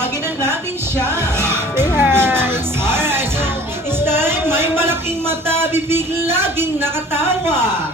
tawagin na natin siya. Say hi! Alright, so this time, may malaking mata, bibig, laging nakatawa.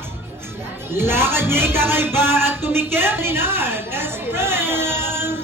Lakad niya'y kakaiba at kumikip ni Nard as friend.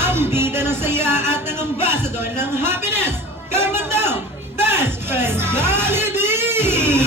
Ang bida ng saya at ang ambassador ng happiness. Kamandang best friend Jollibee!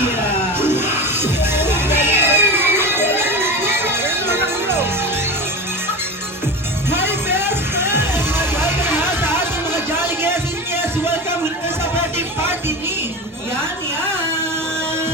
Hi best friend! Welcome ha sa ating mga Jolly guests and yes, welcome sa birthday party ni Yan Yan!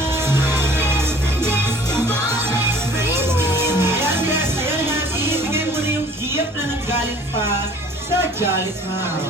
Ayan best, ayan ha, ibigay mo na yung gift na nanggaling pa sa Jolly Town.